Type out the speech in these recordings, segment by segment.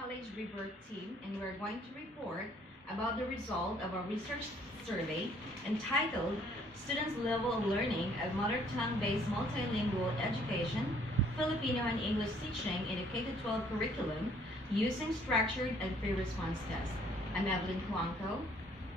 College Report team, and we're going to report about the result of our research survey entitled Students' Level of Learning at Mother Tongue-Based Multilingual Education, Filipino and English Teaching in the K-12 Curriculum using Structured and Free Response Tests. I'm Evelyn Cuanco.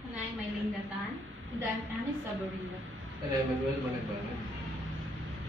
And I'm Mylene Datan. And I'm Annie Sabarino. And I'm Manuel Managbanan.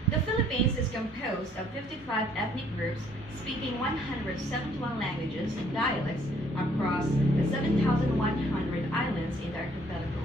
The Philippines is composed of 55 ethnic groups speaking 171 languages and dialects across the 7,100 islands in the archipelago.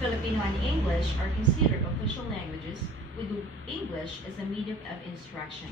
Filipino and English are considered official languages, with English as a medium of instruction.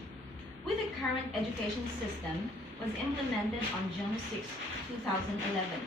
With the current education system was implemented on June 6, 2011.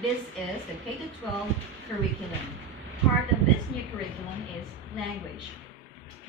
This is the K-12 curriculum. Part of this new curriculum is language.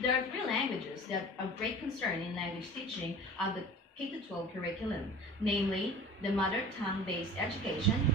There are 3 languages that of great concern in language teaching of the K-12 curriculum, namely the mother tongue-based education,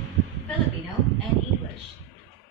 Filipino, and English.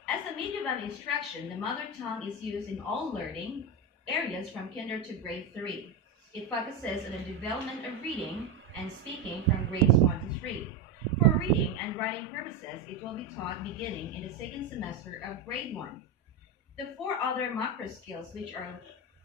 As a medium of instruction, the mother tongue is used in all learning areas from kinder to grade 3. It focuses on the development of reading and speaking from grades 1 to 3. For reading and writing purposes, it will be taught beginning in the 2nd semester of grade 1. The 4 other macro skills, which are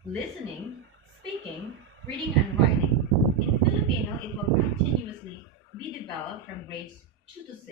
listening, speaking, reading, and writing. In Filipino, it will continuously be developed from grades 2 to 6.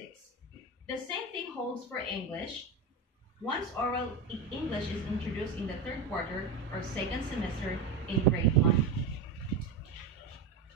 The same thing holds for English. Once oral English is introduced in the 3rd quarter or 2nd semester in grade 1.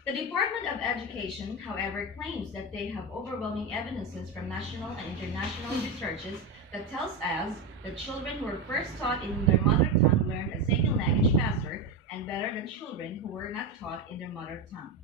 The Department of Education, however, claims that they have overwhelming evidences from national and international researches that tells us that children who were first taught in their mother tongue learn a second language faster and better than children who were not taught in their mother tongue.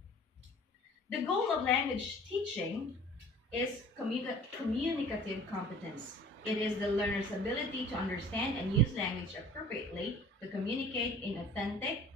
The goal of language teaching is communicative competence. It is the learner's ability to understand and use language appropriately to communicate in authentic,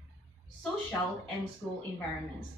social, and school environments.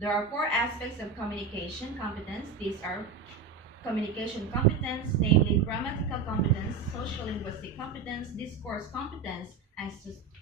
There are 4 aspects of communication competence. These are communication competence, namely grammatical competence, social linguistic competence, discourse competence,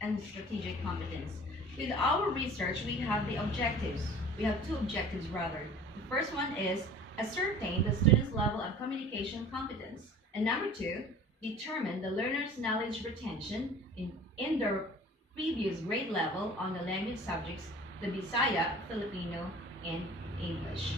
and strategic competence. With our research, we have the objectives. We have 2 objectives rather. The first one is ascertain the student's level of communication competence. And number 2, determine the learner's knowledge retention in their previous grade level on the language subjects, the Bisaya, Filipino, and English.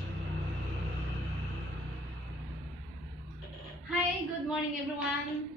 Hi, good morning everyone.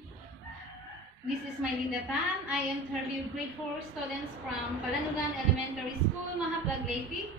This is Mylene Datan. I interviewed grade 4 students from Palanugan Elementary School, Mahaplag, Leyte.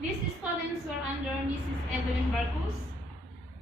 These students were under Mrs. Evelyn Barcos.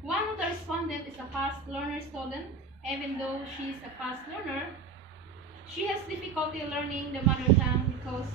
One of the respondents is a fast learner student. Even though she is a fast learner, she has difficulty learning the mother tongue because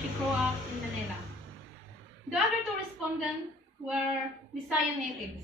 she grew up in Manila. The other 2 respondents were Visayan natives.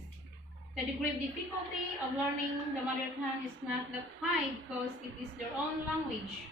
The degree of difficulty of learning the mother tongue is not that high because it is their own language.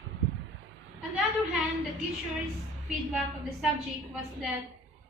On the other hand, the teacher's feedback of the subject was that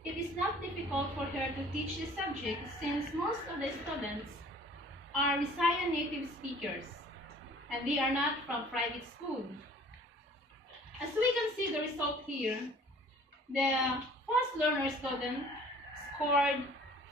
it is not difficult for her to teach the subject since most of the students are Visayan native speakers and they are not from private school. As we can see the result here, the fast learner student scored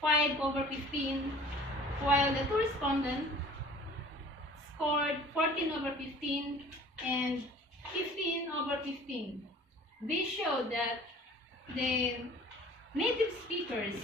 5/15, while the 2 respondents scored 14/15 and 15/15. They show that the native speakers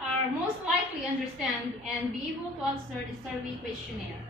are most likely understand and be able to answer the survey questionnaire.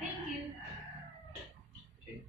Thank you. Okay.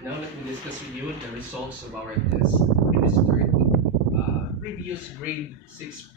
Now let me discuss with you the results of our test. We started with previous grade 6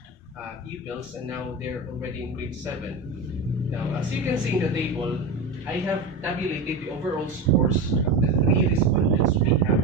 pupils, and now they're already in grade 7. Now, as you can see in the table, I have tabulated the overall scores of the 3 respondents we have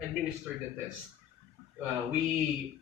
administered the test. We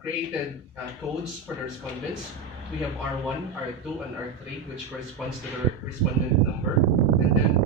created codes for the respondents. We have R1, R2, and R3, which corresponds to the respondent number. And then,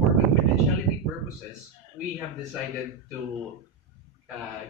for confidentiality purposes, we have decided to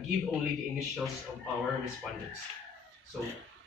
give only the initials of our respondents. So,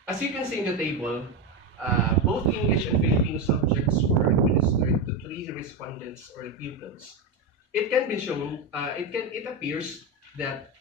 as you can see in the table, both English and Filipino subjects were administered to 3 respondents or pupils. It can be shown, it appears that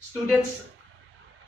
students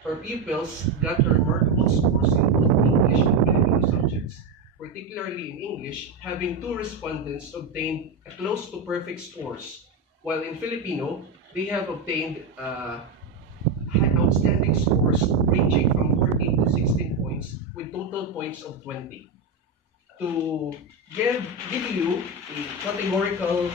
our pupils got remarkable scores in both English and Filipino subjects. Particularly in English, having two respondents obtained close to perfect scores, while in Filipino, they have obtained outstanding scores ranging from 14 to 16 points with total points of 20. To give you a categorical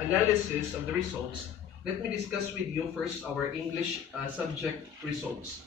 analysis of the results, let me discuss with you first our English subject results.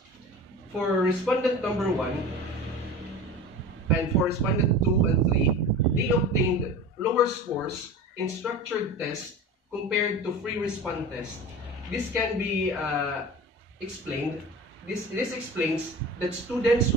For respondent number 1 and for respondent 2 and 3, they obtained lower scores in structured tests compared to free response test. This can be explained. This explains that students,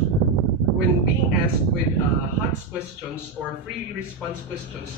when being asked with HOTS questions or free response questions,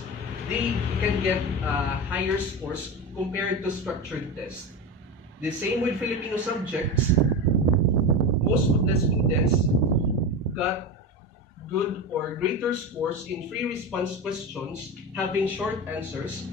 they can get higher scores compared to structured tests. The same with Filipino subjects. Most of the students got good or greater scores in free response questions having short answers,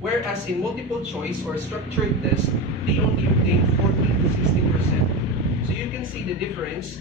whereas in multiple choice or structured tests, they only obtain 40 to 60%. So you can see the difference.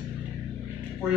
For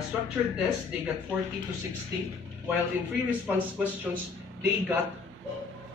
structured tests, they got 40 to 60, while in free response questions, they got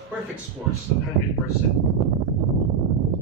perfect scores of 100%.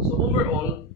So overall,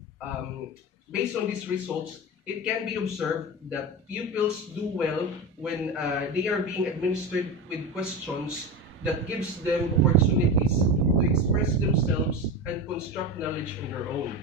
based on these results, it can be observed that pupils do well when they are being administered with questions that gives them opportunities to express themselves and construct knowledge on their own.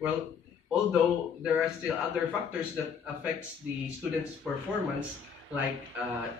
Well, although there are still other factors that affects the students' performance, like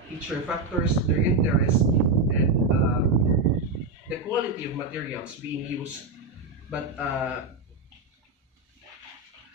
teacher factors, their interest, and the quality of materials being used. But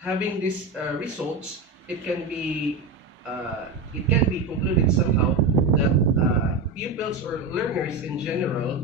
having these results, it can be concluded somehow that pupils or learners in general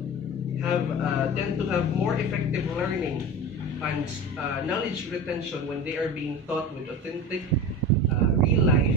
have tend to have more effective learning and knowledge retention when they are being taught with authentic, real life,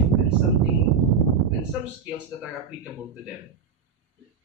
and some skills that are applicable to them.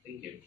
Thank you.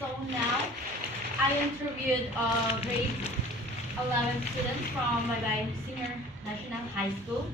So now, I interviewed grade 11 students from Maybay Senior National High School.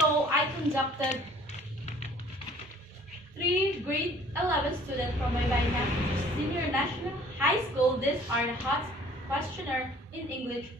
So I conducted 3 grade 11 students from Maybay Senior National High School. These are the HOTS questionnaire in English,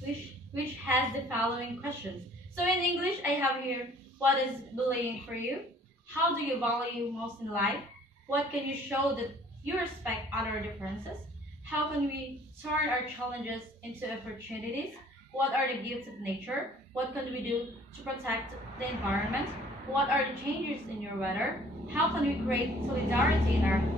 which has the following questions. So in English, I have here, what is bullying for you? How do you value most in life? What can you show that you respect other differences? How can we turn our challenges into opportunities? What are the gifts of nature? What can we do to protect the environment? What are the changes in your weather? How can we create solidarity in our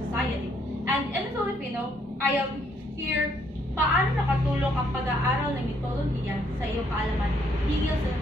society? And in Filipino, I am here, paano nakatulong ang pag-aaral ng mitolohiya sa iyong kaalaman hinggil sa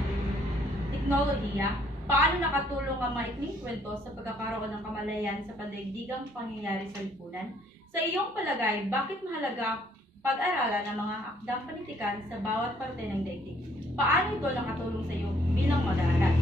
teknolohiya? Paano nakatulong ang maikling kwento sa pagkakaroon ng kamalayan sa pandaigdigang pangyayari sa lipunan? Sa iyong palagay, bakit mahalaga pag-aralan ng mga akdang panitikan sa bawat parte ng daigdig? Paano ito nakatulong sa iyo bilang mag-aaral?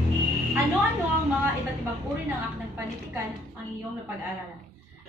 Ano-ano ang mga iba't ibang uri ng akdang panitikan ang iyong napag-aralan?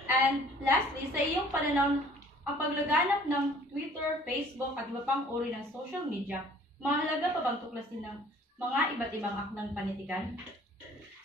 And lastly, sa iyong pananaw, ang paglaganap ng Twitter, Facebook at iba pang uri ng social media, mahalaga pa bang tuklasin ng mga iba't ibang akdang panitikan?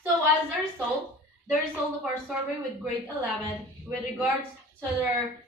So as a result, the result of our survey with grade 11 with regards to their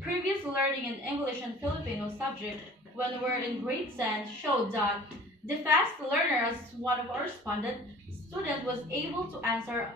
previous learning in English and Filipino subject when we're in grade 10 showed that the fast learner, as one of our respondent student, was able to answer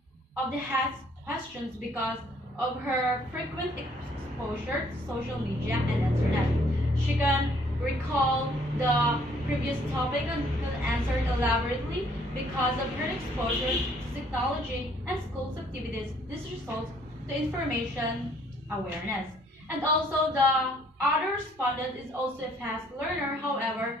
of the HATS questions because of her frequent exposure to social media and internet. She can recall the previous topic and can answer it elaborately because of her exposure to technology and school's activities. This results to information awareness. And also the other respondent is also a fast learner. However,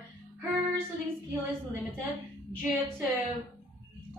her reasoning skill is limited due to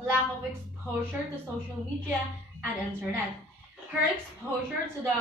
lack of exposure to social media and internet. Her exposure to the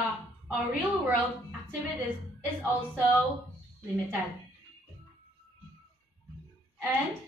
real world activities is also limited. And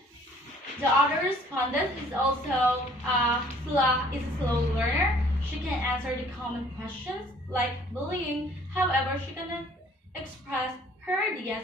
the other respondent is also a slow learner. She can answer the common questions like bullying. However, she cannot express her ideas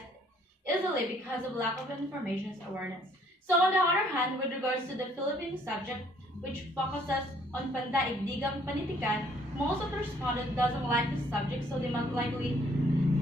easily because of lack of information awareness. So on the other hand, with regards to the Philippine subject, which focuses on pandaigdigang panitikan, most of the respondents doesn't like the subject, so they most likely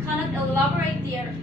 cannot elaborate their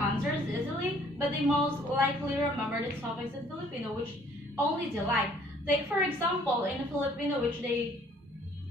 answers easily, but they most likely remember the topics in Filipino, which only they like. Like for example, in Filipino, which they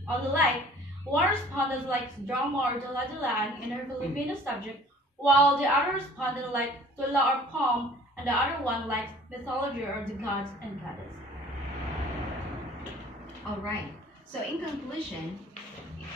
only like, one respondent likes drama or dala-dalaan in her Filipino subject, while the other respondent likes tula or poem, and the other one likes mythology or the gods and goddess. All right. So in conclusion,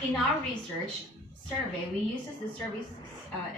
in our research survey, we uses the survey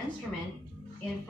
instrument in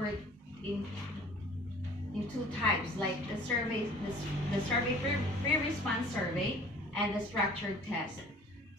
in two types, like the survey free response survey and the structured test.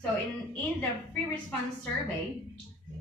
So in the free response survey,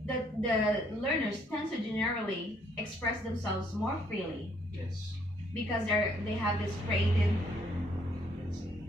the learners tend to generally express themselves more freely Yes. because they have this creative.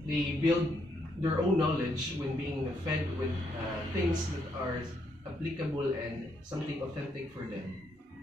They build their own knowledge when being fed with things that are applicable and something authentic for them.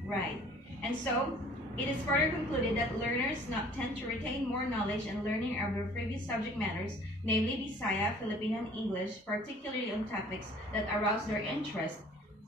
Right. And so, it is further concluded that learners not tend to retain more knowledge and learning of their previous subject matters, namely Bisaya, Filipino, and English, particularly on topics that arouse their interest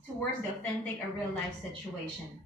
towards the authentic or real-life situation.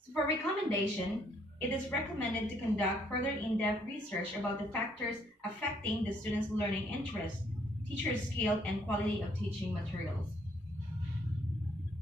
So for recommendation, it is recommended to conduct further in-depth research about the factors affecting the students' learning interest, teacher skill, and quality of teaching materials.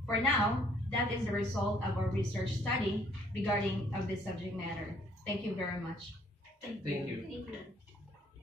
For now, that is the result of our research study regarding of this subject matter. Thank you very much. Thank you. Thank you.